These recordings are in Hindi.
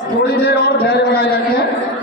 थोड़ी देर और धैर्य बनाए रखें।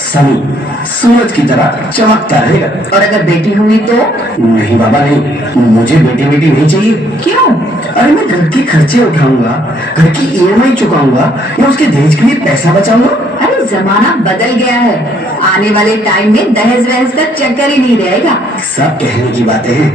सनी सूरज की तरह चमकता रहेगा। और अगर बेटी हुई तो? नहीं बाबा नहीं, मुझे बेटी बेटी नहीं चाहिए। क्यों? अरे मैं घर के खर्चे उठाऊंगा, घर की ईएमआई चुकाऊंगा या उसके दहेज के लिए पैसा बचाऊंगा। अरे जमाना बदल गया है, आने वाले टाइम में दहेज वहेज का चक्कर ही नहीं रहेगा। सब कहने की बातें हैं,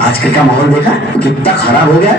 आजकल का माहौल देखा कितना खराब हो गया।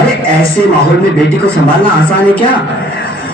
अरे ऐसे माहौल में बेटी को संभालना आसान है क्या?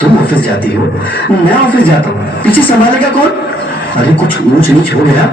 तुम ऑफिस जाती हो, मैं ऑफिस जाता हूँ, पीछे संभालेगा कौन? अरे कुछ ऊंच नीच हो गया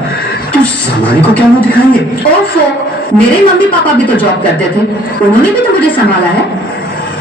तो जमाने को क्या मुंह दिखाएंगे? ओफो, मेरे मम्मी पापा भी तो जॉब करते थे, उन्होंने भी तो मुझे संभाला है।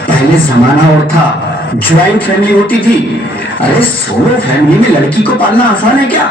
पहले जमाना और था, ज्वाइंट फैमिली होती थी। अरे सोलो फैमिली में लड़की को पालना आसान है क्या?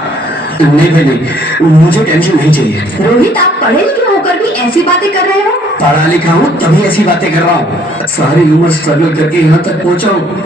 नहीं भाई नहीं, मुझे टेंशन नहीं चाहिए। रोहित, आप पढ़े लिखे होकर भी ऐसी बातें कर रहे हो? पढ़ा लिखा हूँ तभी ऐसी बातें कर रहा हूँ, सारी उम्र स्ट्रगल करके यहाँ तक पहुंचा हूँ।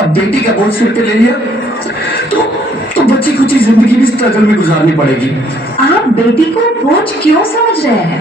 अब बेटी का बोझ सिर पे ले लिया तो बच्ची कुछ जिंदगी भी स्ट्रगल में गुजारनी पड़ेगी। आप बेटी को बोझ क्यों समझ रहे हैं?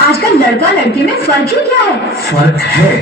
आजकल लड़का लड़की में फर्क ही क्या है? फर्क है,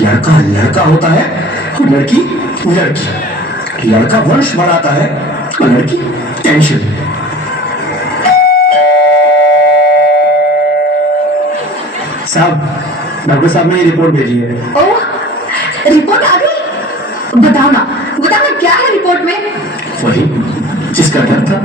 लड़का लड़का होता है और लड़की लड़की। लड़का वंश बढ़ाता है और लड़की टेंशन। साहब, डॉक्टर साहब ने रिपोर्ट भेजी है। ओह, रिपोर्ट आ गई? बताओ ना क्या है रिपोर्ट में? वही जिसका डर था,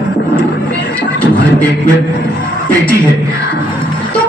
तुम्हारे पेट में बेटी है। तो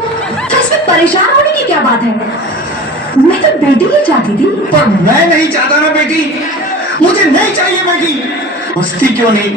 इसमें परेशान होने की क्या बात है? मैं तो बेटी ही चाहती थी। पर मैं नहीं चाहता ना बेटी, मुझे नहीं चाहिए बेटी। मस्ती क्यों नहीं,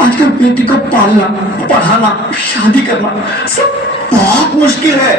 आजकल बेटी को पालना, पढ़ाना, शादी करना सब बहुत मुश्किल है।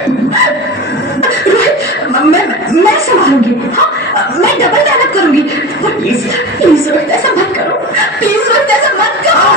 मैं संभालूंगी। हाँ, मैं डबल मेहनत करूंगी। प्लीज प्लीज रोहित, ऐसा मत करो। प्लीज रोहित, ऐसा मत करो।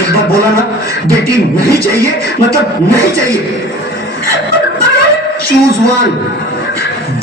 एक बार बोला ना, बेटी नहीं चाहिए मतलब नहीं चाहिए। चूज वन,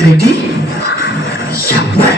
बेटी या मैं।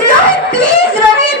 रोहित प्लीज, रोहित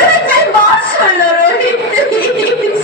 मेरी बात सुन लो रोहित, प्लीज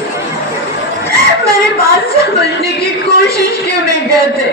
मेरी बात समझने की कोशिश क्यों नहीं करते?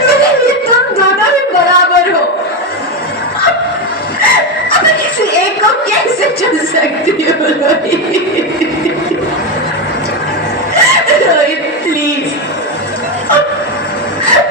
मेरे लिए तुम दोनों ही बराबर हो। अब मैं किसी एक को कैसे चुन सकती हूँ रोहित प्लीज,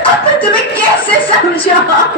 अब मैं तुम्हें कैसे समझाऊं?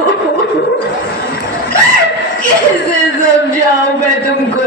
कैसे समझाऊं मैं तुमको?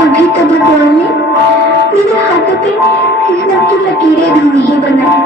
अभी तो भगवान ने मेरे हाथों पे किस्मत की लकीरें भी नहीं बनाई,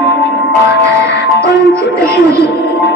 और उनसे पहले ही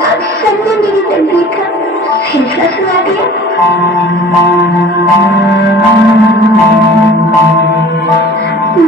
आप सबने मेरी तकदीर का फैसला सुना दिया।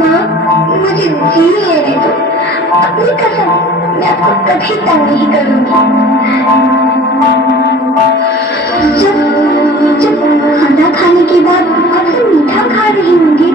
माँ, मुझे जीने लेने दो, अपनी कसम, मैं आपको कभी तंग नहीं करूंगी। जब खाना खाने के बाद आपसे मीठा खा रही होंगी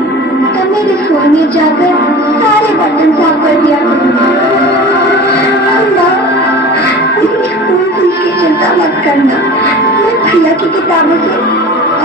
तब मैं रसोई में जाकर सारे बर्तन साफ कर दिया करूंगी। इसकी चिंता मत करना, मैं भैया की किताबों से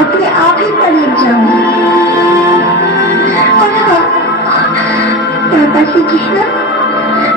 अपने आप ही पढ़ लिख जाऊंगी। और हाँ, पापा से कहना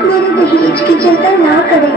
मेरे दहेज की चिंता ना करे,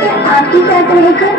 मैं आपके साथ रहकर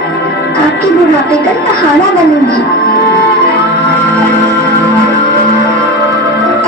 आपके बुढ़ापे का सहारा बनूंगी।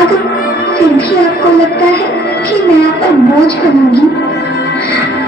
अगर फिर भी आपको लगता है कि मैं आप पर बोझ बनूंगी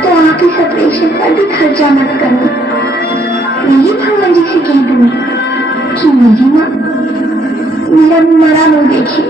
तो आप इस ऑपरेशन पर भी खर्चा मत करना। मैं ही भगवान जी से कह दूंगी कि मेरी माँ मेरा मरा मुंह देखी।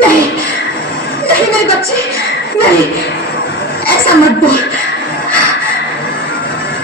नहीं मेरे बच्चे, नहीं, ऐसा मत बोल।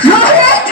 रोहित,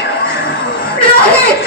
रोहित,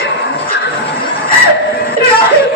रोहित,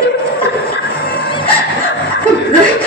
रोहित,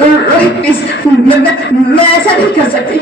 रोहित प्लीज प्लीज, मैं ऐसा नहीं कर सकती।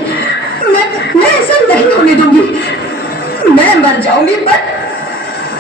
मैं ऐसा नहीं होने दूंगी। मैं मर जाऊंगी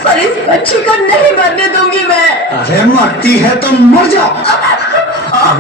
पर इस बच्ची को नहीं मरने दूंगी मैं। अरे मरती है तो मर जाओ,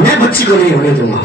मैं बच्ची को नहीं होने दूंगा।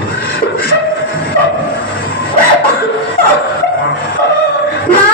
माँ,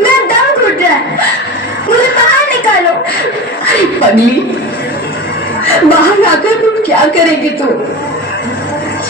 मेरा दम घुट रहा है, मुझे बाहर निकालो। अरे पगली, बाहर आकर तुम क्या करेगी तू?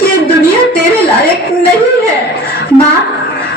ये दुनिया तेरे लायक नहीं है। माँ,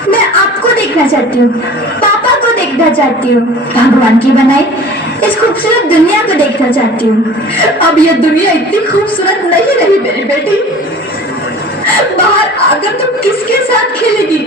मैं आपको देखना चाहती हूँ, पापा को देखना चाहती हूँ, भगवान की बनाई इस खूबसूरत दुनिया को देखना चाहती हूँ। अब ये दुनिया इतनी खूबसूरत नहीं रही मेरी बेटी। बाहर आकर तुम किसके साथ खेलेगी?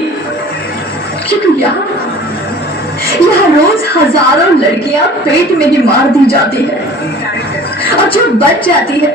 क्योंकि यहाँ रोज हजारों लड़कियां पेट में ही मार दी जाती है, और जो बच जाती है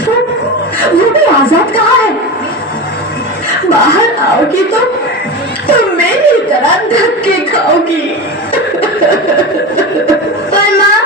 वो भी आजाद कहाँ है? बाहर आओगी तो मेरी तरह धक्के खाओगी। पर माँ,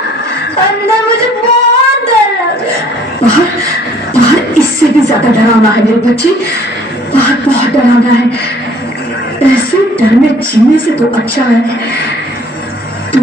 अंदर मुझे बहुत डर लग रहा है। बाहर इससे भी ज्यादा डरावना है मेरी बच्ची। बाहर बहुत डरावना है। ऐसे डर में जीने से तो अच्छा है तू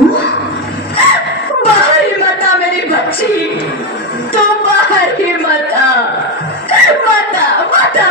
बाहर ही मत आ मेरी बच्ची। तो बाहर ही मत आ, मत आ, मत आ,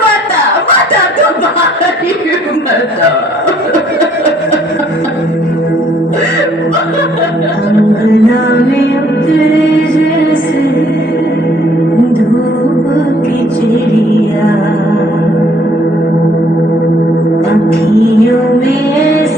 मत आ, मत आ, तो बाहर ही मत आ।